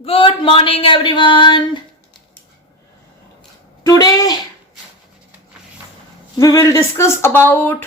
Good morning, everyone. Today we will discuss about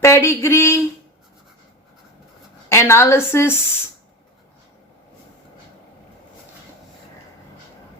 pedigree analysis.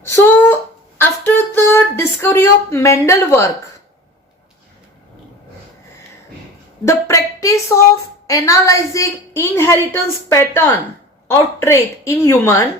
So, after the discovery of Mendel work, the practice of analyzing inheritance pattern और trait in human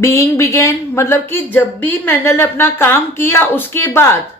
being began, मतलब कि जब भी Mendel ने अपना काम किया उसके बाद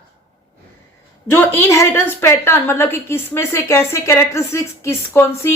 जो इनहेरिटेंस पैटर्न मतलब कि किस में से कैसे कैरेक्टरिस्टिक्स किस कौन सी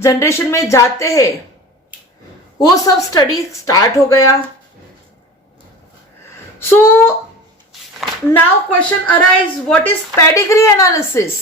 जनरेशन में जाते हैं वो सब स्टडी स्टार्ट हो गया. So now question arise what is pedigree analysis.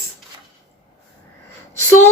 So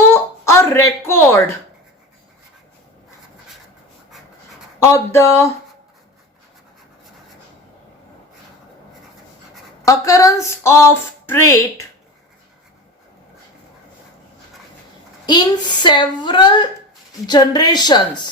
a record of the occurrence of trait in several generations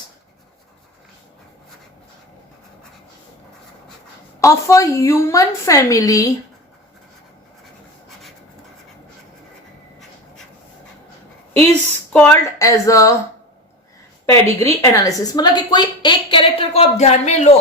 of a human family is called as a pedigree analysis. मतलब कि कोई एक character को आप ध्यान में लो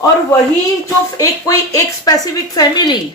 और वही जो एक स्पेसिफिक फैमिली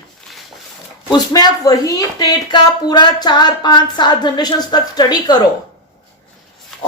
उसमें आप वही ट्रेड का पूरा 4-5-7 जनरेशन तक स्टडी करो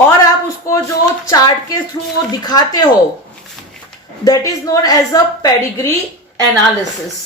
और आप उसको जो चार्ट के थ्रू दिखाते हो that is known as a pedigree analysis.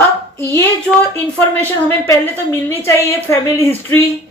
अब ये जो इंफॉर्मेशन हमें पहले तो मिलनी चाहिए फैमिली हिस्ट्री.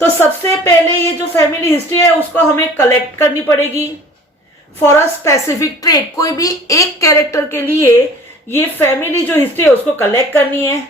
तो सबसे पहले ये जो फैमिली हिस्ट्री है उसको हमें कलेक्ट करनी पड़ेगी फॉर अ स्पेसिफिक ट्रेट. कोई भी एक कैरेक्टर के लिए ये फैमिली जो हिस्ट्री है उसको कलेक्ट करनी है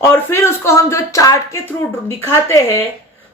और फिर उसको हम जो चार्ट के थ्रू दिखाते हैं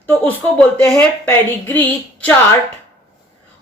तो उसको बोलते हैं पेडिग्री चार्ट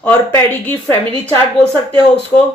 और पेडिग्री फैमिली चार्ट बोल सकते हो उसको,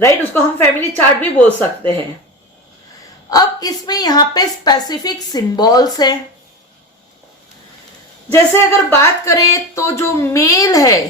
राइट. उसको हम फैमिली चार्ट भी बोल सकते हैं. अब इसमें यहां पे स्पेसिफिक सिंबल्स है. जैसे अगर बात करें तो जो मेल है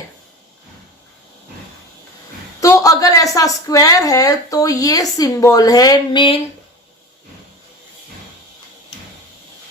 तो अगर ऐसा स्क्वायर है तो ये सिंबल है मेल,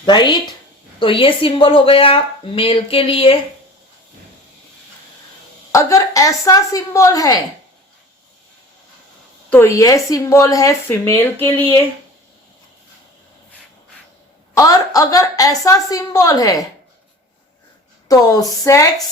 राइट. तो ये सिंबल हो गया मेल के लिए. अगर ऐसा सिंबल है तो ये सिंबल है फीमेल के लिए और अगर ऐसा सिंबल है तो सेक्स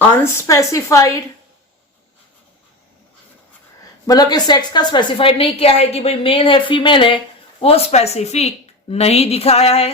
अनस्पेसिफाइड, मतलब कि सेक्स का स्पेसिफाइड नहीं किया है कि भाई मेल है फीमेल है, वो स्पेसिफिक नहीं दिखाया है.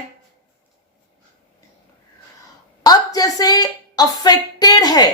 अब जैसे अफेक्टेड है,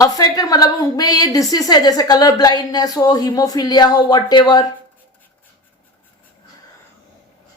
अफेक्टेड मतलब उनमें ये डिसीज है जैसे कलर ब्लाइंडनेस हो, हीमोफीलिया हो, व्हाटएवर.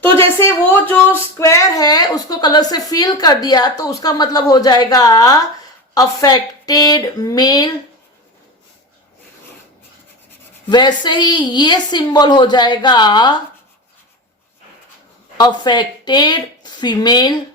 तो जैसे वो जो स्क्वायर है उसको कलर से फिल कर दिया तो उसका मतलब हो जाएगा अफेक्टेड मेल. वैसे ही ये सिंबल हो जाएगा अफेक्टेड फीमेल.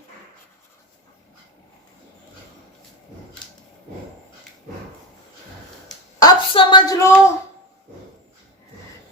अब समझ लो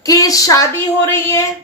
कि शादी हो रही है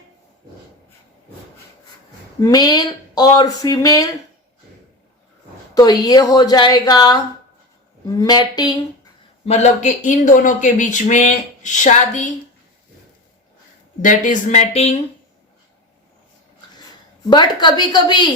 मेल और फीमेल तो ये हो जाएगा मैटिंग, मतलब कि इन दोनों के बीच में शादी, दैट इज मैटिंग. बट कभी कभी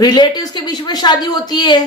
रिलेटिव्स के बीच में शादी होती है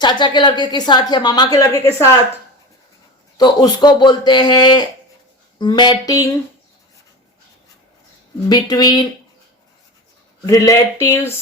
चाचा के लड़के के साथ या मामा के लड़के के साथ तो उसको बोलते हैं मैटिंग बिटवीन रिलेटिव्स.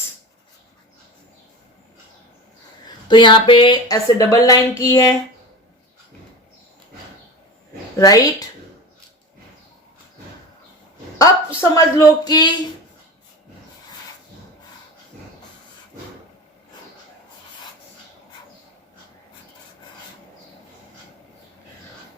तो यहां पे ऐसे डबल लाइन की है, राइट. अब समझ लो कि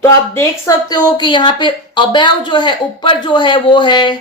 तो आप देख सकते हो कि यहां पे अबव जो है, ऊपर जो है वो है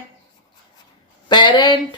पेरेंट,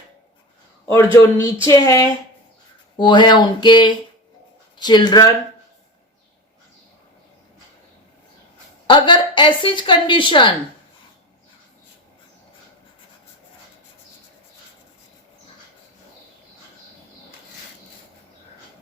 और जो नीचे है वो है उनके चिल्ड्रन। अगर ऐसी कंडीशन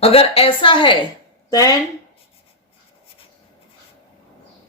अगर ऐसा है, then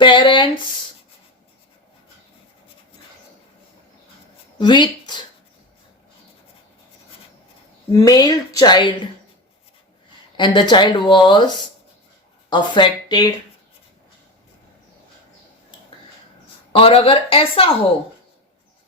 parents with male child and the child was affected। और अगर ऐसा हो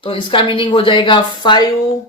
तो इसका मीनिंग हो जाएगा 5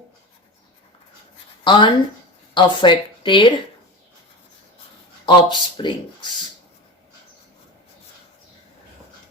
unaffected offsprings।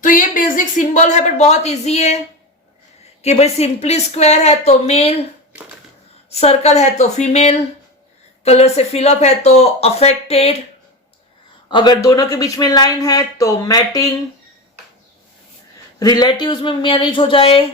तो ये बेसिक सिंबल है, बट बहुत इजी है कि भाई सिंपली स्क्वायर है तो मेल, सर्कल है तो फीमेल, कलर से फिलअप है तो अफेक्टेड, अगर दोनों के बीच में लाइन है तो मैटिंग, रिलेटिव्स में मैरिज हो जाए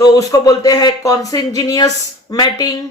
तो उसको बोलते हैं कॉन्सेंजिनियस मैटिंग।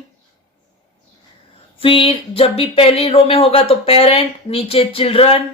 फिर जब भी पहली रो में होगा तो पेरेंट, नीचे चिल्ड्रन,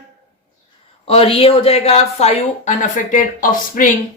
और ये हो जाएगा 5 अनअफेक्टेड ऑफस्प्रिंग,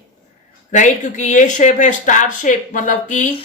राइट, क्योंकि ये शेप है स्टार शेप, मतलब कि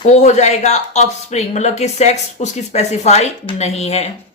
वो हो जाएगा ऑफस्प्रिंग, मतलब कि सेक्स उसकी स्पेसिफाई नहीं है।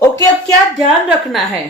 ओके, अब क्या ध्यान रखना है,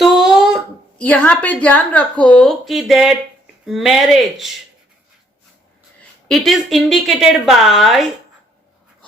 तो यहां पे ध्यान रखो कि that marriage it is indicated by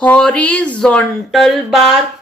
horizontal bar.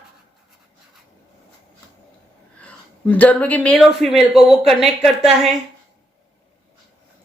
Generally male और फीमेल को वो कनेक्ट करता है,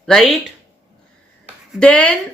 right. Then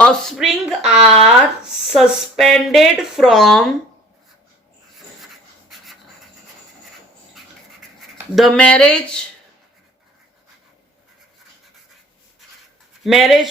offspring are suspended from the marriage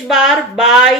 bar by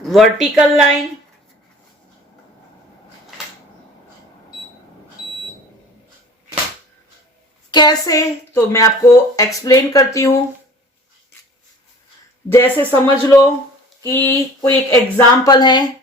vertical line। कैसे, तो मैं आपको एक्सप्लेन करती हूं। जैसे समझ लो कि कोई एक एग्जाम्पल है,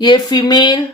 ये फीमेल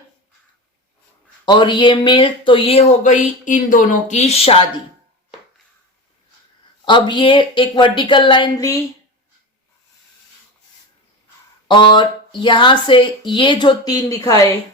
और ये मेल, तो ये हो गई इन दोनों की शादी। अब ये एक वर्टिकल लाइन ली और यहां से ये जो 3 दिखाए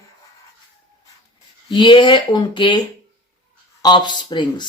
ये है उनके ऑफस्प्रिंग्स,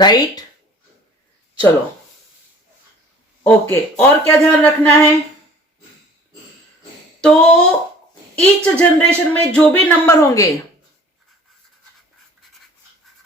राइट। चलो ओके, और क्या ध्यान रखना है, तो ईच जनरेशन में जो भी नंबर होंगे,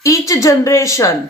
ईच जनरेशन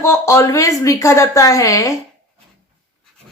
को ऑलवेज लिखा जाता है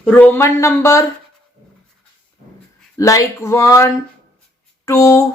रोमन नंबर, लाइक 1 2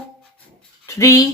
3।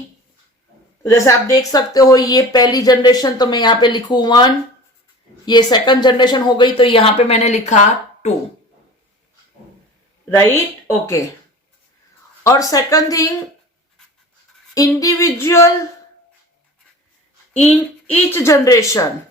तो जैसे आप देख सकते हो ये पहली जनरेशन, तो मैं यहां पे लिखूं 1, ये सेकंड जनरेशन हो गई तो यहां पे मैंने लिखा 2, राइट, ओके। और second thing, individual in each generation,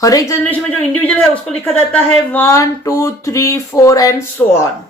हर एक जनरेशन में जो इंडिविजुअल है उसको लिखा जाता है 1 2 3 4 एंड सो ऑन।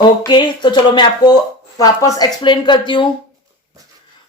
ओके, तो चलो मैं आपको वापस एक्सप्लेन करती हूं।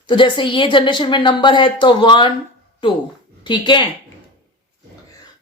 तो जैसे ये जनरेशन में नंबर है तो 1 2, ठीक है।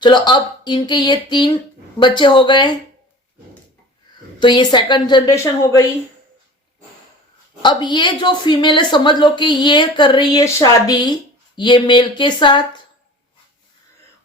चलो अब इनके ये 3 बच्चे हो गए, तो ये सेकंड जनरेशन हो गई। अब ये जो फीमेल है, समझ लो कि ये कर रही है शादी ये मेल के साथ,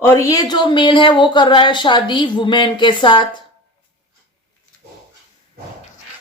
और ये जो मेल है वो कर रहा है शादी वुमेन के साथ।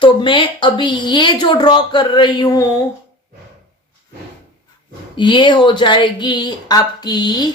तो मैं अभी ये जो ड्रॉ कर रही हूं ये हो जाएगी आपकी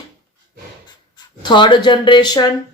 थर्ड जनरेशन,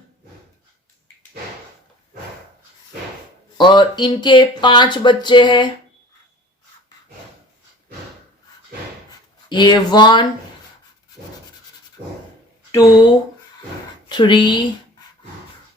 और इनके 5 बच्चे हैं। ये 1 2 3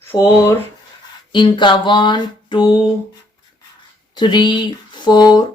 4, इनका 1 2 3 4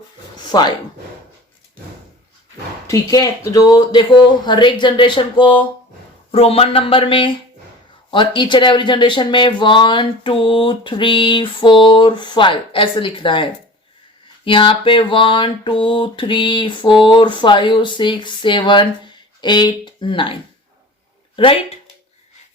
5। ठीक है, तो जो देखो हर एक जनरेशन को रोमन नंबर में और ईच एंड एवरी जनरेशन में 1 2 3 4 5 ऐसे लिखना है। यहाँ पे 1 2 3 4 5 6 7 8 9, राइट।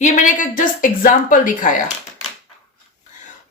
ये मैंने एक जस्ट एग्जाम्पल दिखाया,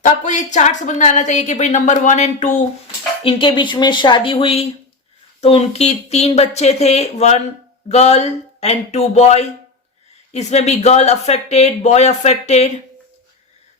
तो आपको ये चार्ट समझ में आना चाहिए कि भाई नंबर 1 एंड 2 इनके बीच में शादी हुई तो उनकी 3 बच्चे थे, 1 गर्ल एंड 2 बॉय। इसमें भी girl affected, boy affected.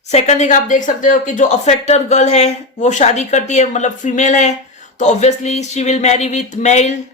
Second thing आप देख सकते हो कि जो अफेक्टर गर्ल है वो शादी करती है, मतलब फीमेल है, तो obviously she will marry with mail.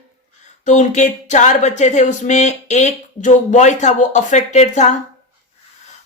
तो उनके 4 बच्चे थे, उसमें एक जो बॉय था वो अफेक्टेड था।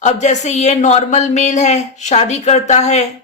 अब जैसे ये नॉर्मल मेल है, शादी करता है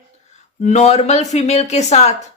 नॉर्मल फीमेल के साथ,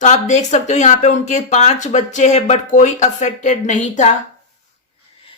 तो आप देख सकते हो यहाँ पे उनके 5 बच्चे हैं बट कोई अफेक्टेड नहीं था।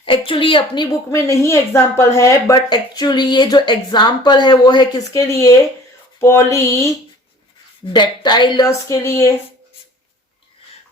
एक्चुअली अपनी बुक में नहीं एग्जाम्पल है, बट एक्चुअली ये जो एग्जाम्पल है वो है किसके लिए? पॉलीडेक्टाइलस के लिए।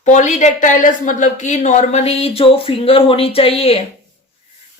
पॉलीडेक्टाइलस मतलब कि नॉर्मली जो फिंगर होनी चाहिए,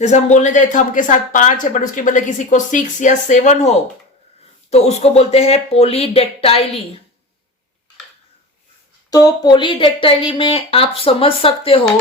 जैसे हम बोलने जाए थंब के साथ 5 है बट उसके बदले किसी को 6 या 7 हो तो उसको बोलते हैं पॉलीडेक्टाइली। तो पॉलीडेक्टाइली में आप समझ सकते हो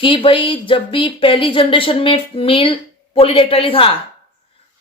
कि भाई जब भी पहली जनरेशन में मेल पॉलीडेक्टाइली था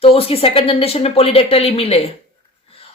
तो उसकी सेकंड जनरेशन में पॉलीडेक्टाइली मिले।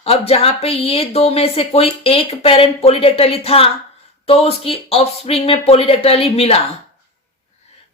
अब जहां पे ये 2 में से कोई एक पेरेंट पॉलीडेक्टाइली था तो उसकी ऑफस्प्रिंग में पॉलीडेक्टाइली मिला।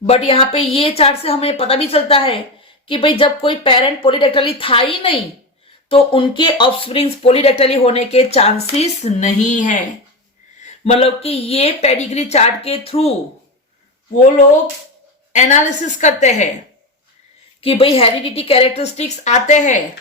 बट यहाँ पे ये चार्ट से हमें पता भी चलता है कि भाई जब कोई पेरेंट पॉलीडेक्टाइली था ही नहीं तो उनके ऑफस्प्रिंग्स पॉलीडेक्टाइली होने के चांसेस नहीं है। मतलब कि ये पेडिग्री चार्ट के थ्रू वो लोग एनालिसिस करते हैं कि भाई हेरिडिटी कैरेक्टरिस्टिक्स आते हैं,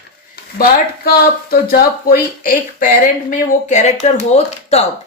बट कब? तो जब कोई एक पेरेंट में वो कैरेक्टर हो तब,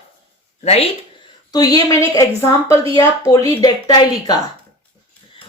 राइट। तो ये मैंने एक एग्जांपल दिया पॉलीडेक्टाइली का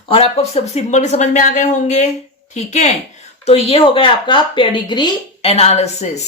और आपको सब सिंबल भी समझ में आ गए होंगे, ठीक है। तो ये हो गया आपका पेडिग्री एनालिसिस।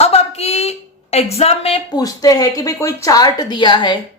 अब आपकी एग्जाम में पूछते हैं कि भाई कोई चार्ट दिया है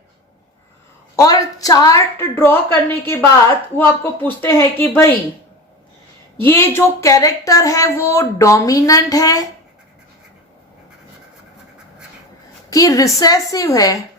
और चार्ट ड्रॉ करने के बाद वो आपको पूछते हैं कि भाई ये जो कैरेक्टर है वो डोमिनेंट है कि रिसेसिव है,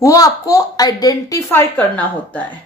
वो आपको आइडेंटिफाई करना होता है।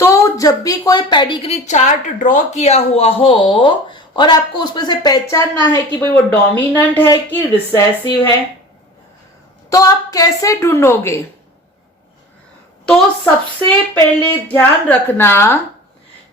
तो जब भी कोई पेडिग्री चार्ट ड्रॉ किया हुआ हो और आपको उसमें से पहचानना है कि भाई वो डोमिनेंट है कि रिसेसिव है, तो आप कैसे ढूंढोगे? तो सबसे पहले ध्यान रखना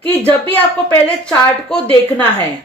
कि जब भी आपको पहले चार्ट को देखना है,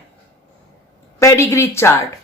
pedigree chart,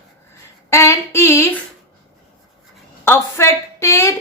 and if affected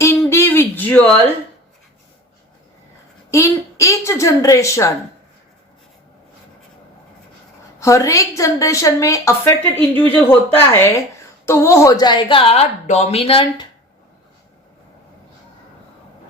individual in each generation, हर एक जनरेशन में अफेक्टेड इंडिविजुअल होता है तो वो हो जाएगा डोमिनेंट।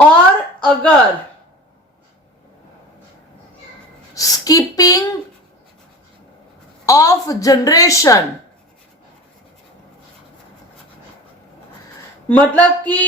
और अगर स्किपिंग ऑफ जनरेशन, मतलब कि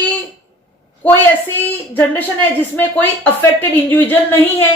कोई ऐसी जनरेशन है जिसमें कोई अफेक्टेड इंडिविजुअल नहीं है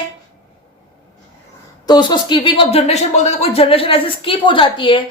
तो उसको स्किपिंग ऑफ जनरेशन बोलते हैं। कोई जनरेशन ऐसे स्किप हो जाती है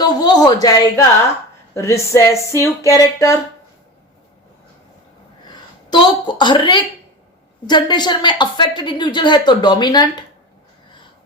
तो वो हो जाएगा रिसेसिव कैरेक्टर। तो हर एक जनरेशन में अफेक्टेड इंडिविजुअल है तो डोमिनेंट।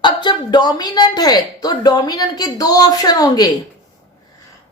अब जब डोमिनेंट है तो डोमिनेंट के 2 ऑप्शन होंगे,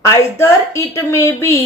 either it may be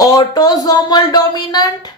autosomal dominant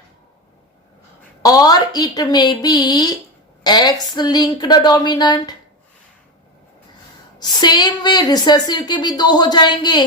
or it may be X-linked dominant। Same way recessive के भी 2 हो जाएंगे,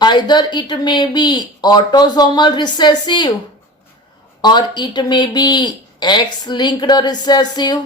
either it may be autosomal recessive और it may be X-linked recessive।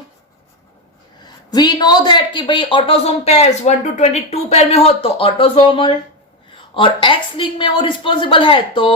We know that कि भाई autosome pairs 1 to 22 pair में हो तो ऑटोसोमल, और एक्स लिंक में वो रिस्पॉन्सिबल है तो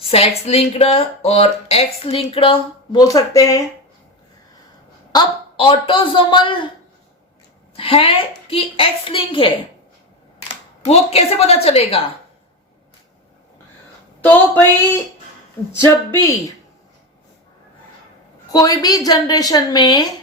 सेक्स लिंक्ड और एक्स लिंक्ड बोल सकते हैं। अब ऑटोसोमल है कि एक्स लिंक है वो कैसे पता चलेगा? तो भाई जब भी कोई भी जनरेशन में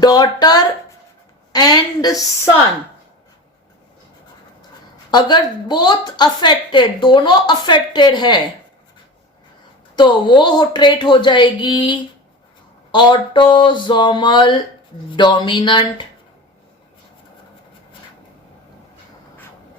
डॉटर एंड सन अगर बोथ अफेक्टेड, दोनों अफेक्टेड है, तो वो ट्रेट हो जाएगी ऑटोसोमल डोमिनेंट।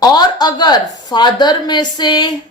और अगर फादर में से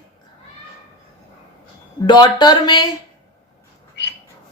डॉटर में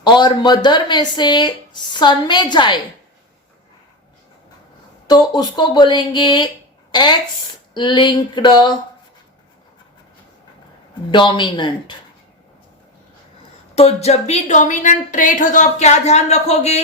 और मदर में से सन में जाए तो उसको बोलेंगे एक्स लिंक्ड डोमिनेंट। तो जब भी डोमिनेंट ट्रेट हो तो आप क्या ध्यान रखोगे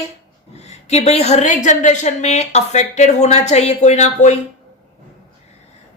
कि भाई हर एक जनरेशन में अफेक्टेड होना चाहिए कोई ना कोई।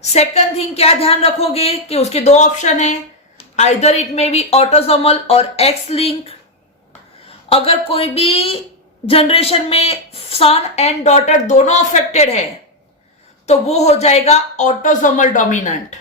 सेकंड थिंग क्या ध्यान रखोगे कि उसके दो ऑप्शन है, either it may B autosomal और एक्स लिंक। अगर कोई भी जनरेशन में सन एंड डॉटर दोनों अफेक्टेड है तो वो हो जाएगा ऑटोसोमल डोमिनेंट।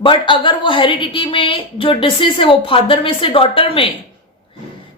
बट अगर वो हेरिडिटी में जो डिसीज है वो फादर में से डॉटर में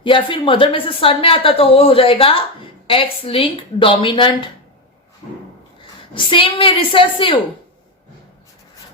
या फिर मदर में से सन में आता तो वो हो जाएगा x link dominant. Same way recessive,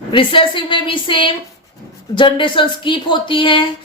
recessive में भी सेम जनरेशन स्कीप होती है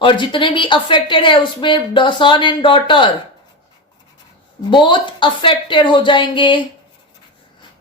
और जितने भी अफेक्टेड है उसमें सन एंड डॉटर बोथ अफेक्टेड हो जाएंगे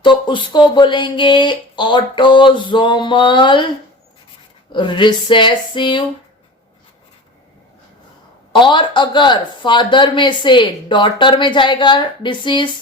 तो उसको बोलेंगे ऑटोसोमल रिसेसिव। और अगर फादर में से डॉटर में जाएगा डिसीज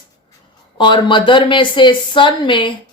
और मदर में से सन में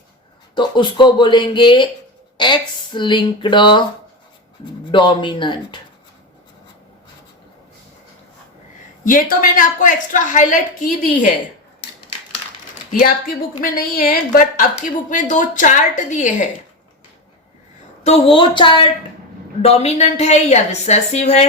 तो उसको बोलेंगे एक्स लिंक्ड डोमिनेंट। ये तो मैंने आपको एक्स्ट्रा हाईलाइट की दी है, ये आपकी बुक में नहीं है बट आपकी बुक में दो चार्ट दिए हैं, तो वो चार्ट डोमिनेंट है या रिसेसिव है,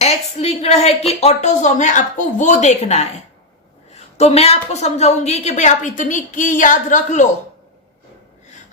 एक्स लिंक्ड है कि ऑटोसोम है, आपको वो देखना है। तो मैं आपको समझाऊंगी कि भाई आप इतनी की याद रख लो,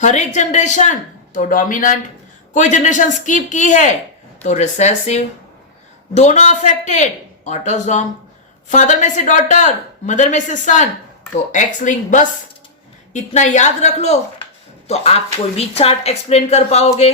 हर एक जनरेशन तो डोमिनेंट, कोई जनरेशन स्किप की है तो रिसेसिव, दोनों अफेक्टेड ऑटोसोम, फादर में से डॉटर मदर में से सन तो एक्स लिंक। बस इतना याद रख लो तो आप कोई भी चार्ट एक्सप्लेन कर पाओगे।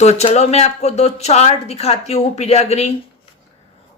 तो चलो मैं आपको दो चार्ट दिखाती हूं पीडियाग्री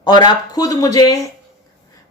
और आप खुद मुझे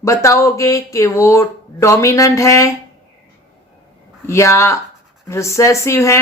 बताओगे कि वो डोमिनेंट है या रिसेसिव है,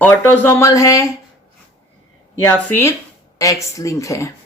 ऑटोसोमल है या फिर एक्स लिंक है।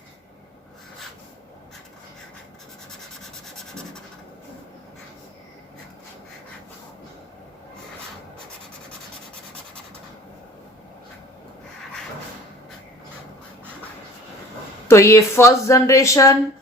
तो ये फर्स्ट जनरेशन,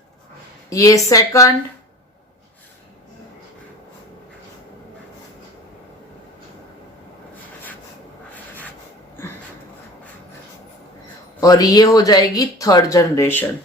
ये सेकंड, और ये हो जाएगी थर्ड जनरेशन।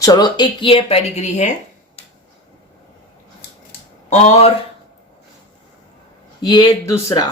चलो एक ये पेडिग्री है और ये दूसरा।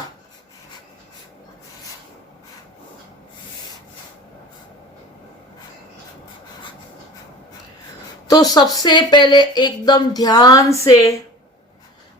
तो सबसे पहले एकदम ध्यान से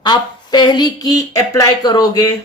आप पहली की अप्लाई करोगे।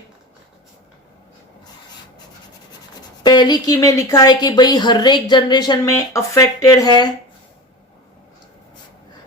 पहली की में लिखा है कि भाई हर एक जनरेशन में अफेक्टेड है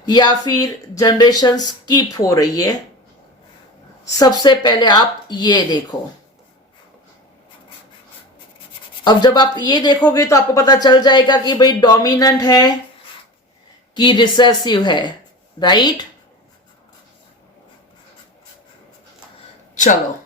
या फिर जनरेशन स्किप हो रही है। सबसे पहले आप ये देखो। अब जब आप ये देखोगे तो आपको पता चल जाएगा कि भाई डोमिनेंट है कि रिसेसिव है, राइट। चलो,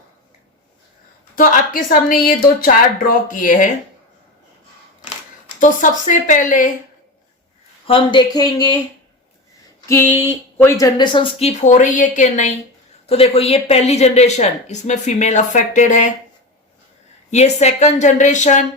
तो आपके सामने ये दो चार्ट ड्रॉ किए हैं। तो सबसे पहले हम देखेंगे कि कोई जनरेशन स्किप हो रही है कि नहीं। तो देखो, ये पहली जनरेशन, इसमें फीमेल अफेक्टेड है। ये सेकंड जनरेशन,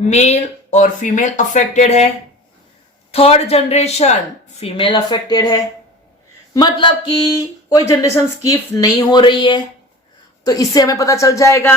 मेल और फीमेल अफेक्टेड है। थर्ड जनरेशन, फीमेल अफेक्टेड है। मतलब कि कोई जनरेशन स्किप नहीं हो रही है। तो इससे हमें पता चल जाएगा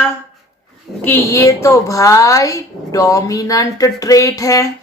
कि ये तो भाई डोमिनेंट ट्रेट है।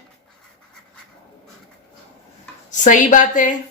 सही बात है।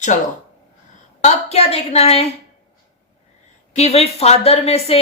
चलो, अब क्या देखना है कि भाई फादर में से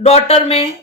डॉटर में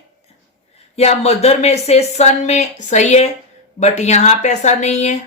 या मदर में से सन में। सही है, बट यहां पे ऐसा नहीं है,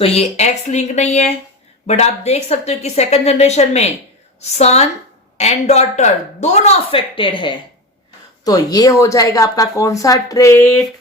तो ये एक्स लिंक नहीं है। बट आप देख सकते हो कि सेकंड जनरेशन में सन एंड डॉटर दोनों अफेक्टेड है। तो ये हो जाएगा आपका कौन सा ट्रेट?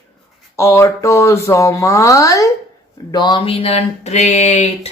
Autosomal dominant trait.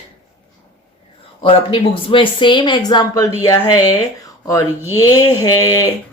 और अपनी बुक्स में सेम एग्जांपल दिया है, और ये है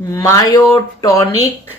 मायोटोनिक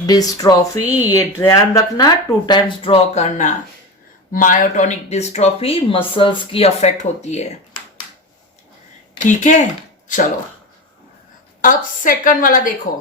डिस्ट्रॉफी। ये ध्यान रखना, 2 टाइम्स ड्रॉ करना। मायोटोनिक डिस्ट्रॉफी मसल्स की अफेक्ट होती है। ठीक है, चलो अब सेकंड वाला देखो,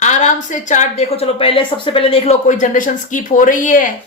आराम से चार्ट देखो। चलो पहले, सबसे पहले देख लो कोई जनरेशन स्किप हो रही है।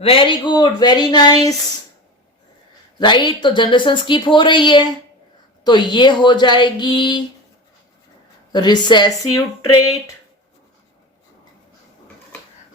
Very good, very nice, right. तो जनरेशन स्किप हो रही है, तो ये हो जाएगी recessive trait.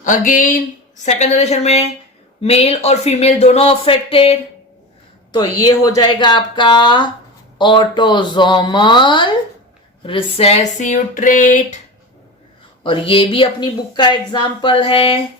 Again second generation में मेल और फीमेल दोनों अफेक्टेड, तो ये हो जाएगा आपका ऑटोसोमल रिसेसिव ट्रेट। और ये भी अपनी बुक का एग्जाम्पल है,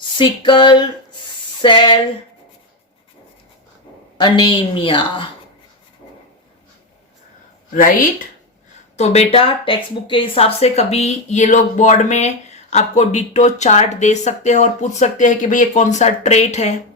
सिकल सेल अनीमिया, राइट। तो बेटा टेक्स्ट बुक के हिसाब से कभी ये लोग बोर्ड में आपको डिटो चार्ट दे सकते हैं और पूछ सकते हैं कि भाई ये कौन सा ट्रेट है,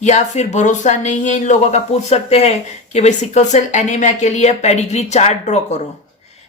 या फिर भरोसा नहीं है इन लोगों का, पूछ सकते हैं कि भाई सिकल सेल एनीमिया के लिए पेडिग्री चार्ट ड्रॉ करो।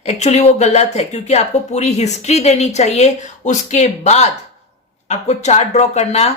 एक्चुअली वो गलत है, क्योंकि आपको पूरी हिस्ट्री देनी चाहिए, उसके बाद आपको चार्ट ड्रॉ करना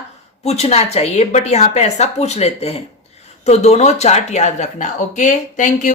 पूछना चाहिए। बट यहां पे ऐसा पूछ लेते हैं, तो दोनों चार्ट याद रखना। Okay, thank you.